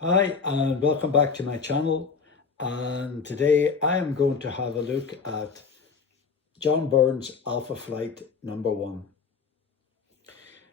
Hi and welcome back to my channel, and today I am going to have a look at John Byrne's Alpha Flight #1.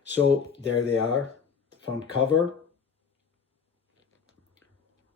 So there they are, front cover,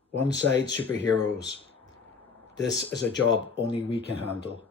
one side superheroes. This is a job only we can handle.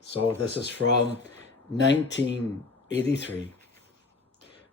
So this is from 1983.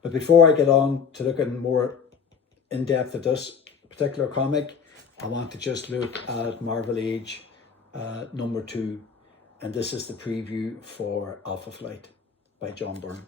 But before I get on to looking more in depth at this particular comic, I want to just look at Marvel Age #2, and this is the preview for Alpha Flight by John Byrne.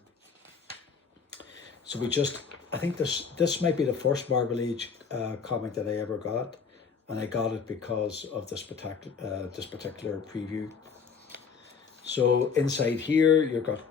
So I think this might be the first Marvel Age comic that I ever got, and I got it because of this particular preview. So inside here you've got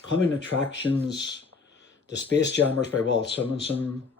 coming attractions, The Space Jammers by Walt Simonson,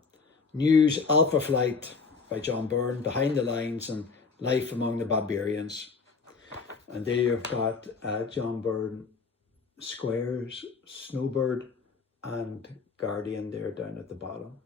news, Alpha Flight by John Byrne, Behind the Lines, and Life Among the Barbarians. And there you've got John Byrne squares, Snowbird, and Guardian there down at the bottom.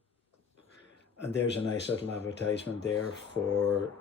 And there's a nice little advertisement there for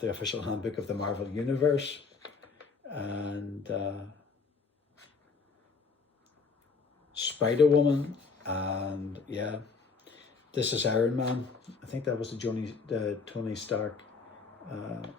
the official handbook of the Marvel Universe. And Spider-Woman, and yeah, this is Iron Man. I think that was the Tony Stark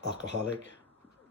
alcoholic,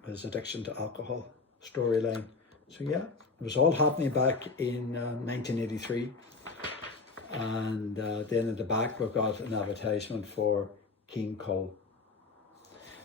his addiction to alcohol storyline. So yeah, it was all happening back in 1983. And then at the back we've got an advertisement for King Cole.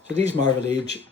So these Marvel Age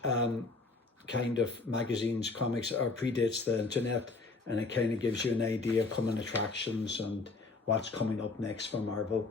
kind of magazines, comics, predates the internet, and it kind of gives you an idea of coming attractions and what's coming up next for Marvel.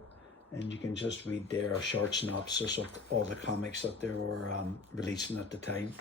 And you can just read there a short synopsis of all the comics that they were releasing at the time.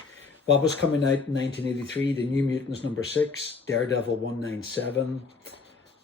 What was coming out in 1983? The New Mutants #6, Daredevil 197,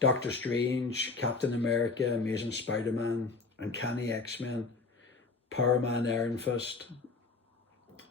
Doctor Strange, Captain America, Amazing Spider-Man, Uncanny X-Men, Power Man, Iron Fist,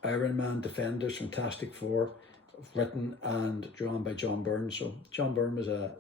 Iron Man, Defenders, Fantastic Four, written and drawn by John Byrne. So John Byrne was a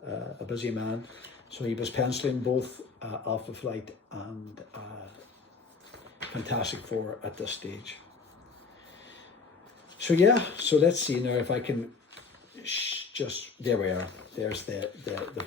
busy man. So he was penciling both Alpha Flight and Fantastic Four at this stage. So yeah, so let's see now if I can there we are. There's the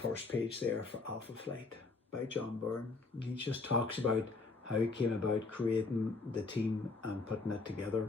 first page there for Alpha Flight by John Byrne. He just talks about how he came about creating the team and putting it together.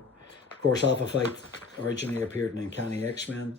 Of course, Alpha Flight originally appeared in Uncanny X-Men,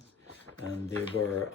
and they were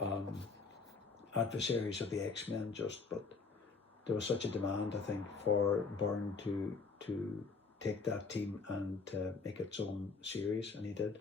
adversaries of the X-Men, but there was such a demand, I think, for Byrne to take that team and to make its own series, and he did.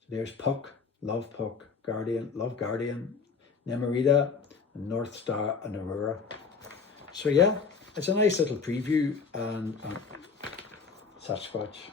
So there's Puck, Love Puck, Guardian, Love Guardian, Nemorita, and North Star, and Aurora. So yeah, it's a nice little preview, and Sasquatch.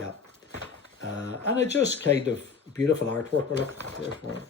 Yeah, and it just kind of beautiful artwork. Look, there's more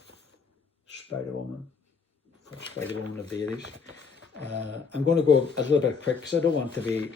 Spider-Woman, for Spider-Woman of the 80s. I'm going to go a little bit quick because I don't want to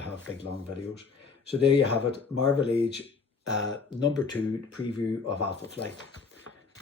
have big long videos. So there you have it, Marvel Age #2 preview of Alpha Flight,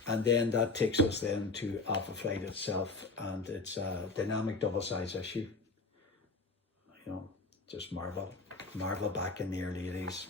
and then that takes us then to Alpha Flight itself, and it's a dynamic double-size issue. You know, just Marvel back in the early 80s,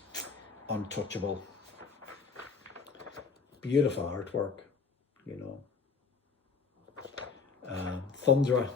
untouchable, beautiful artwork, you know. Thundra,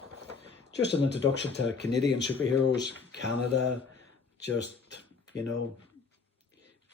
just an introduction to Canadian superheroes, Canada, just, you know,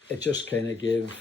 it just kind of gave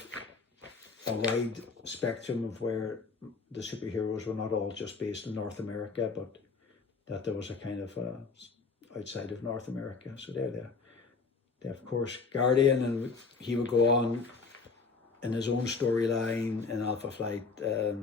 a wide spectrum of where the superheroes were not all just based in North America, but that there was a kind of outside of North America. So there. Of course, Guardian, and he would go on in his own storyline in Alpha Flight. So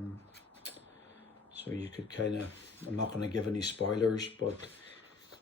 you could kind of, I'm not going to give any spoilers, but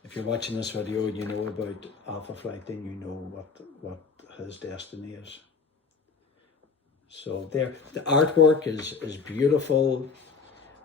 if you're watching this video and you know about Alpha Flight, then you know what his destiny is. So there, the artwork is beautiful.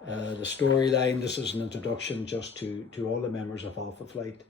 The storyline, this is an introduction just to all the members of Alpha Flight.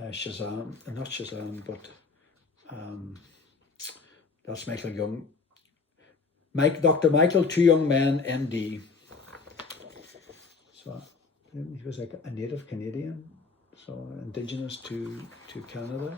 Shazam, not Shazam, but that's Michael Young. Dr. Michael Two Young Men, MD. So he was like a native Canadian, so indigenous to Canada,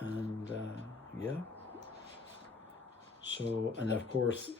and yeah. So, and of course,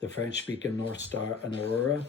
the French-speaking North Star and Aurora,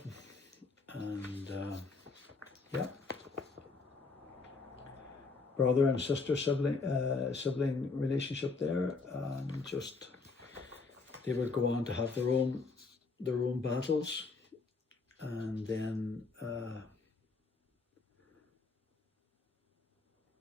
and yeah, brother and sister sibling relationship there, and just they would go on to have their own battles, and then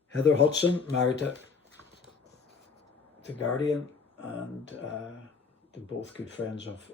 Heather Hudson married to Guardian, and they're both good friends of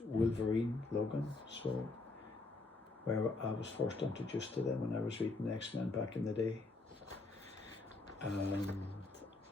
Wolverine Logan. So where I was first introduced to them when I was reading X-Men back in the day.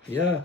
Yeah,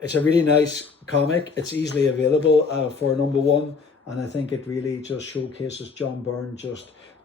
it's a really nice comic. It's easily available for #1, and I think it really just showcases John Byrne.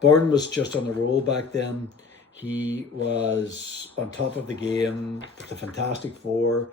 Byrne was just on a roll back then. He was on top of the game with the Fantastic Four,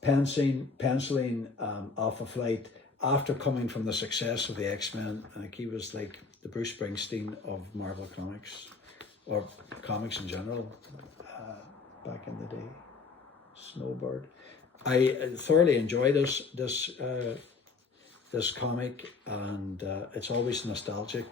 penciling Alpha Flight after coming from the success of the X-Men. Like, he was like the Bruce Springsteen of Marvel Comics, or comics in general, back in the day. Snowbird. I thoroughly enjoy this comic, and it's always nostalgic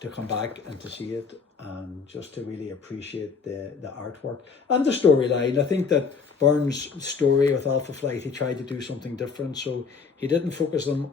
to come back and to see it, and just to really appreciate the artwork and the storyline. I think that Byrne's story with Alpha Flight, he tried to do something different, so he didn't focus on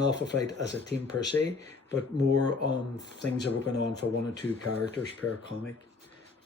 Alpha Flight as a team per se, but more on things that were going on for 1 or 2 characters per comic.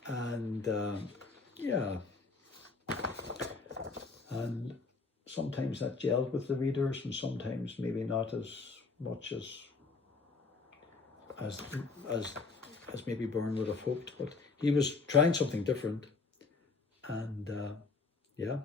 And yeah, and sometimes that gelled with the readers, and sometimes maybe not as much as maybe Byrne would have hoped, but he was trying something different. And yeah,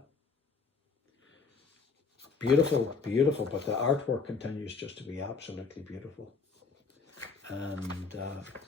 beautiful, but the artwork continues just to be absolutely beautiful. And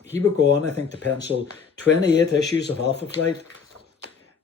he would go on, I think, to pencil 28 issues of Alpha Flight,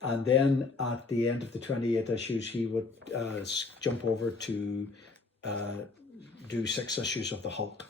and then at the end of the 28 issues, he would jump over to do 6 issues of the Hulk.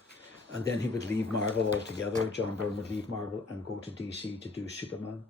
And then he would leave Marvel altogether. John Byrne would leave Marvel and go to DC to do Superman.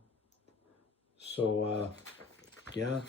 So, yeah,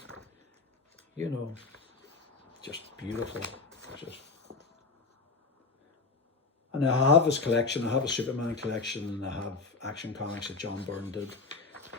you know, just beautiful. And I have his collection. I have a Superman collection, and I have Action Comics that John Byrne did.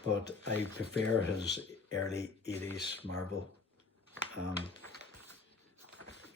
But I prefer his early 80s Marvel.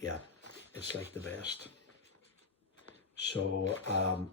Yeah, it's like the best. So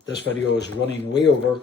this video is running way over,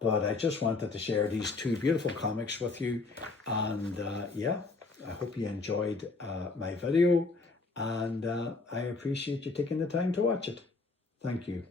but I just wanted to share these 2 beautiful comics with you. And yeah, I hope you enjoyed my video, and I appreciate you taking the time to watch it. Thank you.